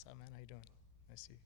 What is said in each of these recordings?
What's up, man? How you doing? Nice to see you.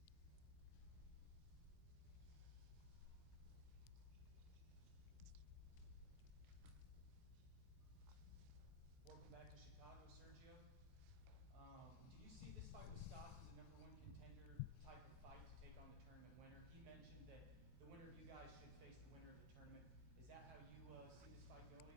Welcome back to Chicago, Sergio. Do you see this fight with Stots as a number one contender type of fight to take on the tournament winner? He mentioned that the winner of you guys should face the winner of the tournament. Is that how you see this fight going?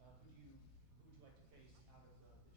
And who would you like to face out of the tournament?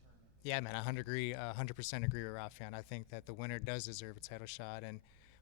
Yeah, man, I 100% agree with Raufeon. I think that the winner does deserve a title shot, and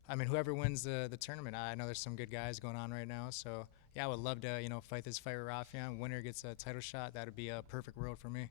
I mean, whoever wins the tournament, I know there's some good guys going on right now. So yeah, I would love to fight this fight with Raufeon. Winner gets a title shot. That would be a perfect world for me. And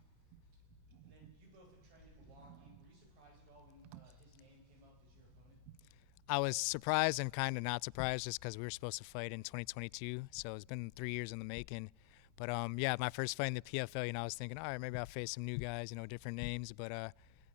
then you both have trained in Milwaukee. Were you surprised at all when his name came up as your opponent? I was surprised and kind of not surprised just because we were supposed to fight in 2022. So it's been 3 years in the making. But yeah, my first fight in the PFL, I was thinking, all right, maybe I'll face some new guys, different names. But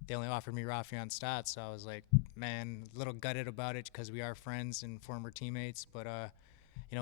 they only offered me Raufeon Stots, so I was like, man, a little gutted about it because we are friends and former teammates. But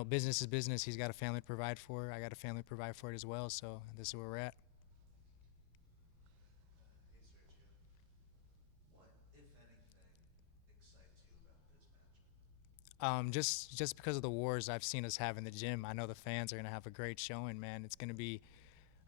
business is business. He's got a family to provide for. I got a family to provide for it as well. So this is where we're at. Hey Sergio, what, if anything, excites you about this matchup? Just because of the wars I've seen us have in the gym, I know the fans are gonna have a great showing, man. It's gonna be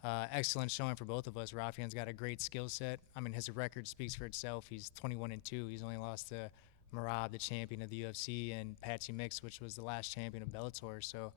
excellent showing for both of us. Rafian's got a great skill set. I mean, his record speaks for itself. He's 21-2. He's only lost to Marab, the champion of the UFC, and Patsy Mix, which was the last champion of Bellator. So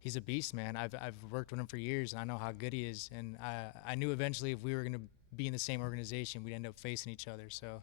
he's a beast, man. I've worked with him for years, and I know how good he is. And I knew eventually if we were gonna be in the same organization, we'd end up facing each other. So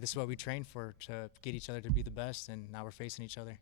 this is what we trained for, to get each other to be the best, and now we're facing each other. We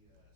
spoke with him earlier.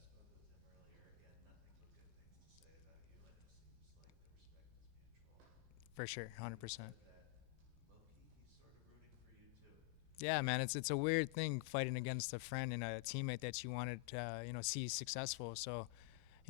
He had nothing but good things to say about you, and it seems like the respect is mutual. For sure, He 100%. said that low key he's sort of rooting for you too. Yeah, man, it's a weird thing fighting against a friend and a teammate that you wanted to see successful. So,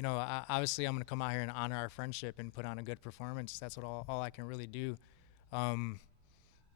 obviously I'm gonna come out here and honor our friendship and put on a good performance. That's what all I can really do. Um,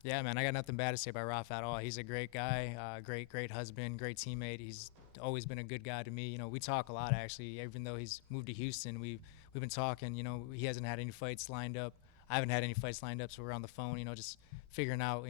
yeah, man, I got nothing bad to say about Rafa at all. He's a great guy, great husband, great teammate. He's always been a good guy to me. We talk a lot actually. Even though he's moved to Houston, we've been talking. He hasn't had any fights lined up. I haven't had any fights lined up, so we're on the phone. Just figuring out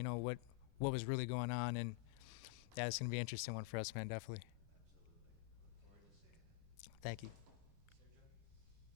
what was really going on, and yeah, it's gonna be an interesting one for us, man. Definitely. Absolutely. Look forward to seeing it. Thank you.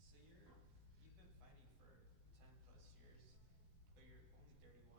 Sergio, so you've been fighting for 10 plus years, but you're only 31.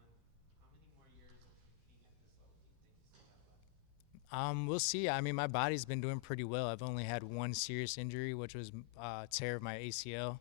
How many more years of competing at this level do you think you still have left? We'll see. I mean, my body's been doing pretty well. I've only had one serious injury, which was tear of my ACL.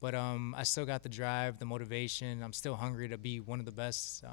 But I still got the drive, the motivation. I'm still hungry to be one of the best.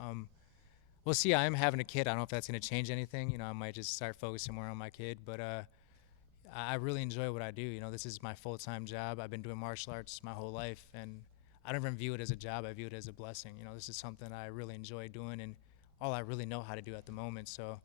We'll see. I am having a kid. I don't know if that's going to change anything. I might just start focusing more on my kid. But I really enjoy what I do. This is my full-time job. I've been doing martial arts my whole life, and I don't even view it as a job. I view it as a blessing. This is something I really enjoy doing, and all I really know how to do at the moment. So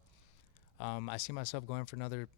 I see myself going for another,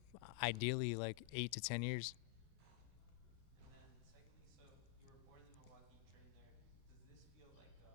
ideally, like 8 to 10 years. And then, secondly, so you were born in Milwaukee, trained there. Does this feel like a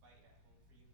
fight at home for you?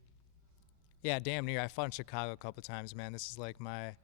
Yeah, damn near. I fought in Chicago a couple times, man. This is like I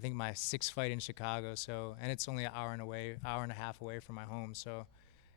think my sixth fight in Chicago. So, and it's only an hour and a half away from my home. So,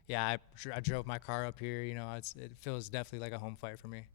yeah, I drove my car up here. It feels definitely like a home fight for me.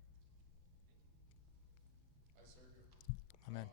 Hi, Sergio. I mean,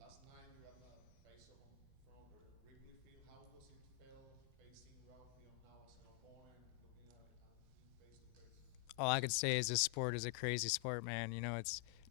Last night you got the face-off from Wrigley Field. How does it feel facing Ralphie now as an opponent, looking at him face to face? all I could say is this sport is a crazy sport, man.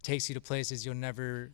Takes you to places you'll never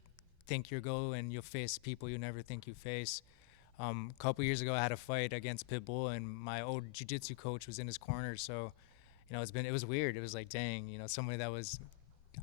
think you'll go, and you'll face people you never think you face. A couple years ago, I had a fight against Pitbull, and my old jiu-jitsu coach was in his corner. So, it was weird. It was like, dang, somebody that was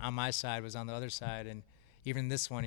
on my side was on the other side, and even this one,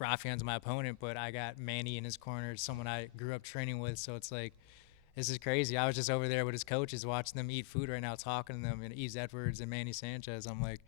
Rafian's my opponent, but I got Manny in his corner, someone I grew up training with. So it's like, this is crazy. I was just over there with his coaches, watching them eat food right now, talking to them, and Yves Edwards and Manny Sanchez. I'm like,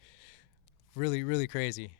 really crazy.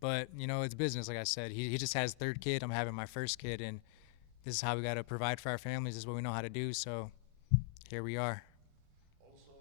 But it's business. Like I said, he just has third kid. I'm having my first kid, and this is how we got to provide for our families. This is what we know how to do. So here we are. Also,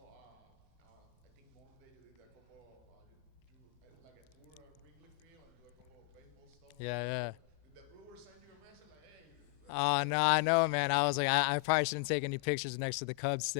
I think Monday you did a couple of like a tour at Wrigley Field and do a couple of baseball stuff Yeah, there. yeah. Did the Brewers send you a message like, hey? Oh no, I know, man. I was like, I probably shouldn't take any pictures next to the Cubs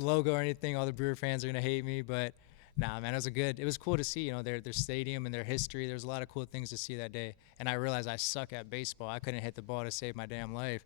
logo or anything. All the Brewer fans are gonna hate me, but Nah, man, it was cool to see, their stadium and their history. There's a lot of cool things to see that day. And I realized I suck at baseball. I couldn't hit the ball to save my damn life.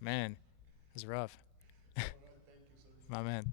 Man, it was rough. All right, thank you, Sergio. My man.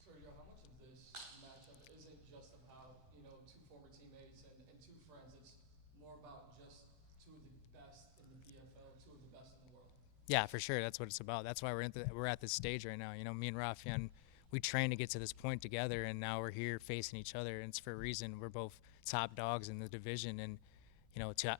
Sergio, how much of this matchup isn't just about, two former teammates and two friends? It's more about just two of the best in the PFL, two of the best in the world. Yeah, for sure. That's what it's about. That's why we're at this stage right now. Me and Raufeon, we trained to get to this point together, and now we're here facing each other. And it's for a reason. We're both top dogs in the division, and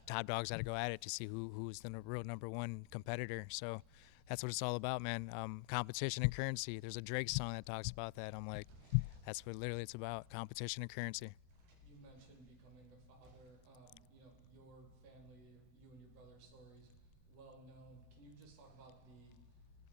top dogs got to go at it to see who's the real number one competitor. So that's what it's all about, man. Competition and currency. There's a Drake song that talks about that. I'm like, that's what literally it's about. Competition and currency. You mentioned becoming a father. Your family, you and your brother's stories, well known. Can you just talk about the,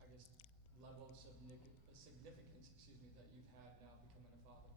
I guess, level of significance, that you've had now becoming a father?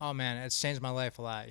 Oh man, it's changed my life a lot.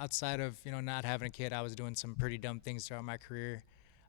Outside of not having a kid, I was doing some pretty dumb things throughout my career.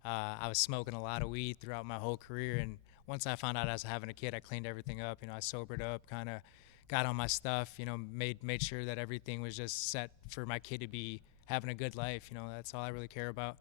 I was smoking a lot of weed throughout my whole career, and once I found out I was having a kid, I cleaned everything up. I sobered up, kind of got on my stuff. Made sure that everything was just set for my kid to be having a good life. That's all I really care about.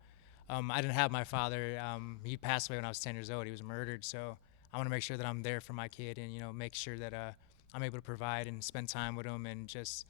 I didn't have my father. He passed away when I was 10 years old. He was murdered, so I want to make sure that I'm there for my kid, and make sure that I'm able to provide and spend time with him and just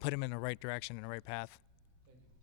put him in the right direction and the right path. Thank you.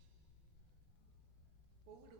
What would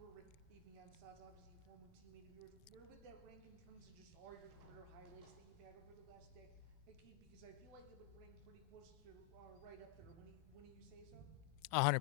over Fabian Stots, obviously former teammate of yours, where would that rank in terms of just all your career highlights that you've had over the last decade? Because I feel like it would rank pretty close to right up there. Wouldn't you say so? 100%.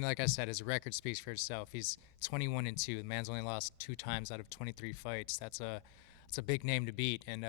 Like I said, his record speaks for itself. He's 21-2. The man's only lost 2 times out of 23 fights. That's a big name to beat. And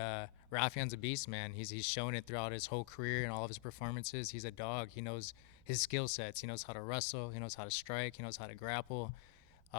Raufeon's a beast, man. He's shown it throughout his whole career and all of his performances. He's a dog. He knows his skill sets. He knows how to wrestle. He knows how to strike. He knows how to grapple.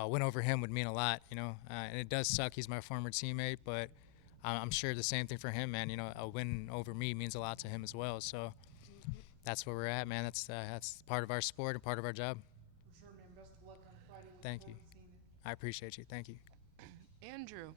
Win over him would mean a lot, And it does suck. He's my former teammate, but I'm sure the same thing for him, man. A win over me means a lot to him as well. So that's where we're at, man. That's part of our sport and part of our job. For sure, man. Best of luck on Friday. Thank you. I appreciate you. Thank you. Andrew.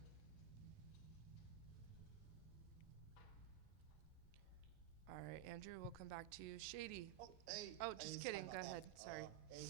All right, Andrew, we'll come back to you. Shady. Oh, hey. Oh, just kidding. Go ahead. Sorry. Hey,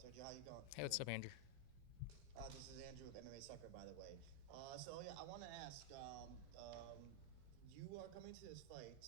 Sergio, how you going? Hey, what's up, Andrew? This is Andrew of MMA Sucker, by the way. So yeah, I want to ask. You are coming to this fight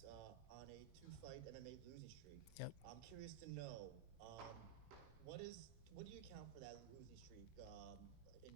on a 2-fight MMA losing streak. Yep. I'm curious to know what do you account for that losing streak in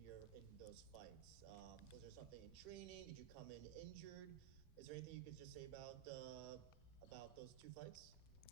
those fights? Was there something in training? Did you come in injured? Is there anything you could just say about those 2 fights?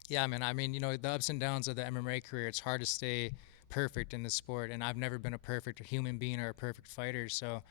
Yeah, man. The ups and downs of the MMA career, it's hard to stay perfect in the sport, and I've never been a perfect human being or a perfect fighter. So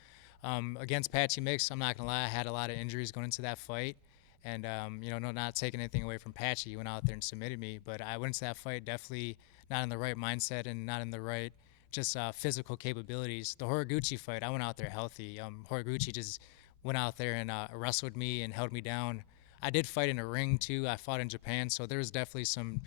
against Patchy Mix, I'm not going to lie, I had a lot of injuries going into that fight. And, not taking anything away from Patchy. He went out there and submitted me. But I went into that fight definitely not in the right mindset and not in the right just physical capabilities. The Horiguchi fight, I went out there healthy. Horiguchi just went out there and wrestled me and held me down. I did fight in a ring, too. I fought in Japan, so there was definitely some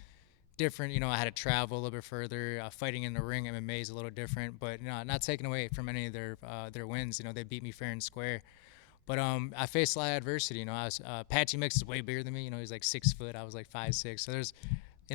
different, I had to travel a little bit further. Fighting in the ring, MMA is a little different, but not taking away from any of their wins. They beat me fair and square. But I faced a lot of adversity. I was Patchy Mix is way bigger than me. He's like 6 foot. I was like 5'6". So there's,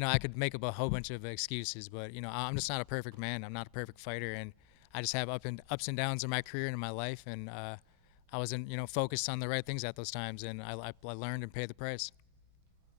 I could make up a whole bunch of excuses, but I'm just not a perfect man. I'm not a perfect fighter, and I just have ups and downs in my career and in my life, and I wasn't focused on the right things at those times, and I learned and paid the price.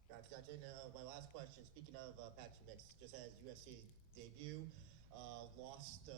Gotcha. And my last question, speaking of Patchy Mix, just as UFC debut, lost to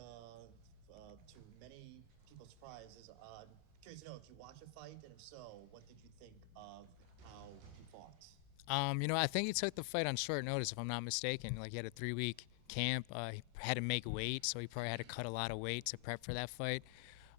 many people's surprises. I'm curious to know if you watched a fight, and if so, what did you think of how he fought? I think he took the fight on short notice, if I'm not mistaken. Like, he had a 3-week camp. He had to make weight, so he probably had to cut a lot of weight to prep for that fight.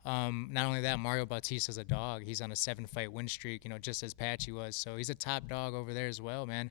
Not only that, Mario Bautista's a dog. He's on a 7-fight win streak, just as Patchy was. So he's a top dog over there as well, man.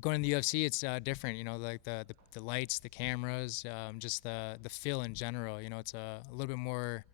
Going to the UFC, it's different, like the lights, the cameras, just the feel in general. It's a little bit more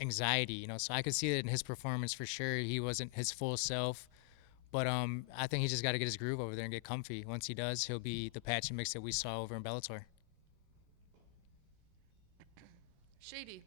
anxiety, so I could see it in his performance for sure. He wasn't his full self, but I think he just got to get his groove over there and get comfy. Once he does, he'll be the Patchy Mix that we saw over in Bellator. Shady.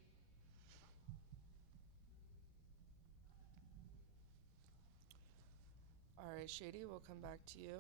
All right, Shady, we'll come back to you.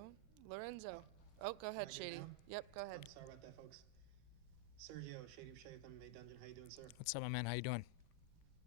Lorenzo. Oh, go ahead, Am I good Shady. now? Yep, go ahead. Oh, sorry about that, folks. Sergio, Shady of Shade with MMA Dungeon. How you doing, sir? What's up, my man? How you doing?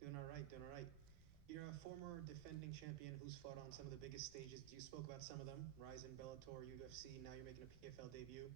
Doing all right, doing all right. You're a former defending champion who's fought on some of the biggest stages. You spoke about some of them, Ryzen, Bellator, UFC. Now you're making a PFL debut.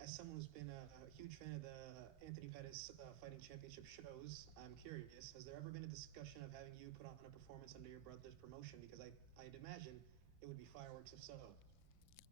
As someone who's been a huge fan of the Anthony Pettis fighting championship shows, I'm curious, has there ever been a discussion of having you put on a performance under your brother's promotion? Because I'd imagine it would be fireworks if so.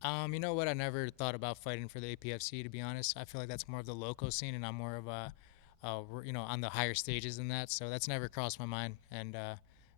You know what? I never thought about fighting for the APFC, to be honest. I feel like that's more of the local scene, and I'm more of on the higher stages than that. So that's never crossed my mind. And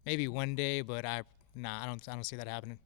maybe one day, but I don't see that happening.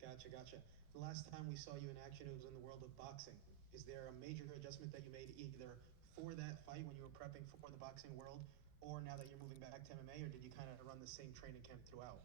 Gotcha. The last time we saw you in action, it was in the world of boxing. Is there a major adjustment that you made either for that fight when you were prepping for the boxing world, or now that you're moving back to MMA, or did you kind of run the same training camp throughout?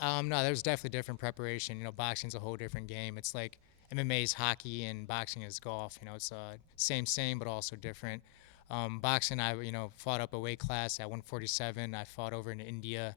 No, there's definitely different preparation. You know, boxing's a whole different game. It's like MMA is hockey and boxing is golf. You know, it's same, but also different. Boxing, I fought up a weight class at 147. I fought over in India.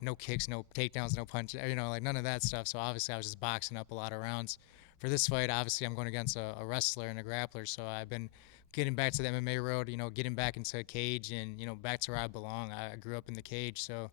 No kicks, no takedowns, no punches. Like none of that stuff. So obviously, I was just boxing up a lot of rounds. For this fight, obviously, I'm going against a wrestler and a grappler. So I've been getting back to the MMA road. Getting back into a cage and back to where I belong. I grew up in the cage, so.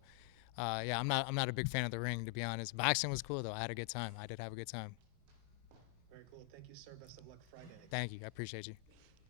Yeah, I'm not a big fan of the ring, to be honest. Boxing was cool though. I had a good time. I did have a good time. Very cool. Thank you, sir. Best of luck Friday. Thank you. I appreciate you.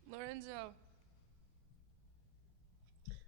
Lorenzo.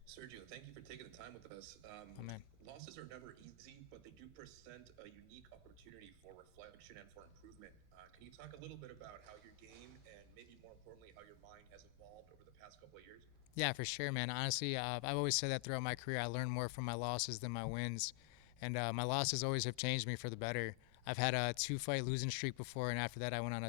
Sergio, thank you for taking the time with us. Oh, man. Losses are never easy, but they do present a unique opportunity for reflection and for improvement. Can you talk a little bit about how your game and maybe more importantly, how your mind has evolved over the past couple of years? Yeah, for sure, man. Honestly, I've always said that throughout my career. I learned more from my losses than my wins, and my losses always have changed me for the better. I've had a 2-fight losing streak before, and after that, I went on a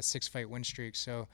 6-fight win streak. So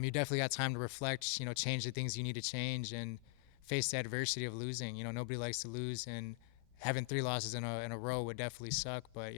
you definitely got time to reflect. Change the things you need to change and face the adversity of losing. Nobody likes to lose, and having 3 losses in a row would definitely suck. But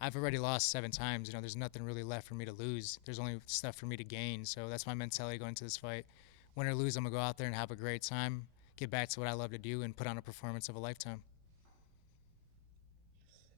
I've already lost 7 times. There's nothing really left for me to lose. There's only stuff for me to gain. So that's my mentality going into this fight. Win or lose, I'm gonna go out there and have a great time, get back to what I love to do, and put on a performance of a lifetime.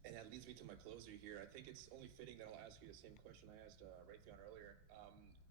And that leads me to my closer here. I think it's only fitting that I'll ask you the same question I asked Raufeon earlier.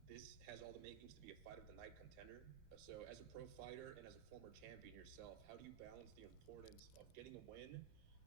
This has all the makings to be a fight of the night contender. So as a pro fighter and as a former champion yourself, how do you balance the importance of getting a win,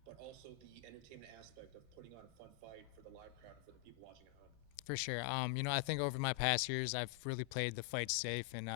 but also the entertainment aspect of putting on a fun fight for the live crowd and for the people watching at home? For sure. I think over my past years, I've really played the fight safe, and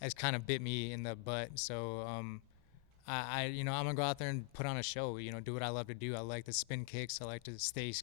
it's kind of bit me in the butt. So I'm gonna go out there and put on a show. Do what I love to do. I like the spin kicks. I like to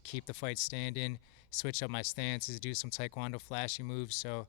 keep the fight standing, switch up my stances, do some taekwondo flashy moves. So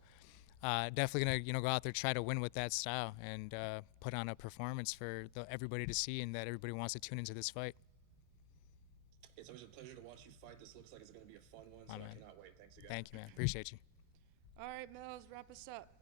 definitely gonna go out there, try to win with that style, and put on a performance for everybody to see, and that everybody wants to tune into this fight. It's always a pleasure to watch you fight. This looks like it's going to be a fun one, so I cannot wait. Thanks again. Thank you, man. Appreciate you. All right, Mills, wrap us up.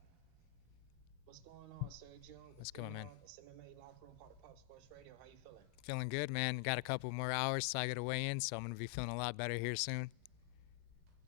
What's going on, Sergio? What's going on, man? It's MMA Locker Room, part of Pop Sports Radio. How you feeling? Feeling good, man. Got a couple more hours till I get to weigh in, so I'm gonna be feeling a lot better here soon.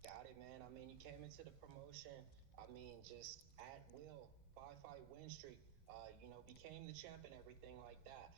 Got it, man. You came into the promotion, just at will, 5-fight win streak. Became the champ and everything like that.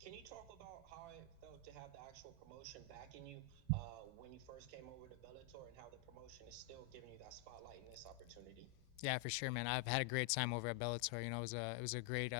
Can you talk about how it felt to have the actual promotion backing you when you first came over to Bellator, and how the promotion is still giving you that spotlight and this opportunity? Yeah, for sure, man. I've had a great time over at Bellator. It was a great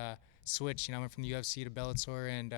switch. I went from the UFC to Bellator, and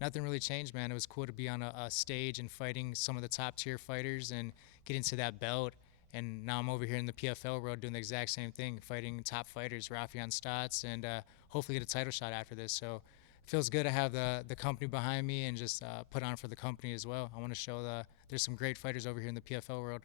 nothing really changed, man. It was cool to be on a stage and fighting some of the top tier fighters and getting to that belt. And now I'm over here in the PFL world doing the exact same thing, fighting top fighters, Raufeon, Stots, and hopefully get a title shot after this. So it feels good to have the company behind me and just put on for the company as well. I want to show there's some great fighters over here in the PFL world.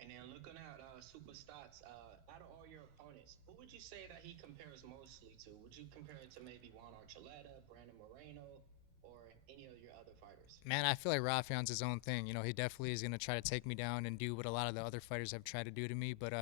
And then looking at Super Stots, out of all your opponents, who would you say that he compares mostly to? Would you compare it to maybe Juan Archuleta, Brandon Moreno, or any of your other fighters? Man, I feel like Raufeon's his own thing. He definitely is going to try to take me down and do what a lot of the other fighters have tried to do to me. But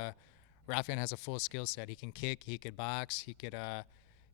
Raufeon has a full skill set. He can kick, he could box, he could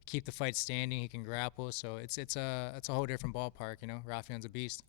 keep the fight standing, he can grapple. So it's a whole different ballpark. Raufeon's a beast.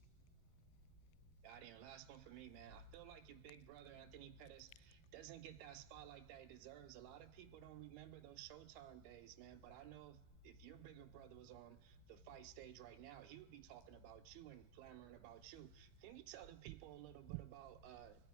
Got it. And last one for me, man. I feel like your big brother, Anthony Pettis, doesn't get that spotlight that he deserves. A lot of people don't remember those Showtime days, man. But I know if your bigger brother was on the fight stage right now, he would be talking about you and clamoring about you. Can you tell the people a little bit about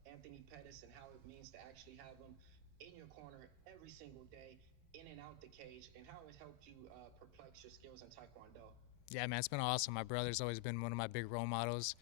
Anthony Pettis and how it means to actually have him in your corner every single day, in and out the cage, and how it helped you perplex your skills in Taekwondo? Yeah, man, it's been awesome. My brother's always been one of my big role models.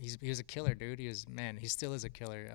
He was a killer, dude. He still is a killer.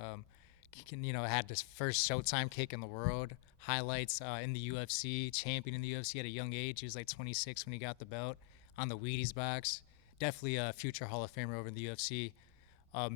He can, had his first Showtime kick in the world, highlights in the UFC, champion in the UFC at a young age. He was like 26 when he got the belt on the Wheaties box. Definitely a future Hall of Famer over in the UFC.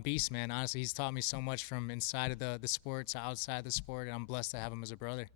Beast, man. Honestly, he's taught me so much from inside of the sport to outside the sport, and I'm blessed to have him as a brother.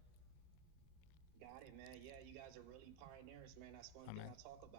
Got it, man. Yeah, you guys are really pioneers, man. That's one thing I talk about.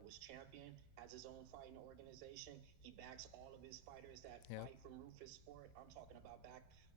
Was champion, has his own fighting organization. He backs all of his fighters that fight from Rufus Sport. I'm talking about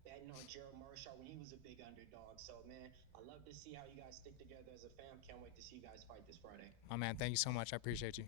betting on Gerald Marshall when he was a big underdog. So, man, I love to see how you guys stick together as a fam. Can't wait to see you guys fight this Friday. My man, thank you so much. I appreciate you.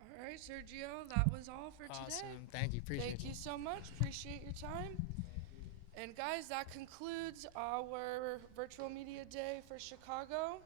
All right, Sergio, that was all for today. Awesome. Thank you. Appreciate Thank you so much. Appreciate your time. And guys, that concludes our virtual media day for Chicago.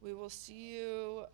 We will see you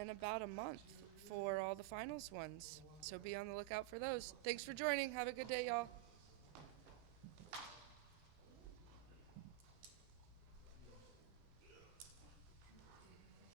in about a month for all the finals ones. So be on the lookout for those. Thanks for joining. Have a good day, y'all.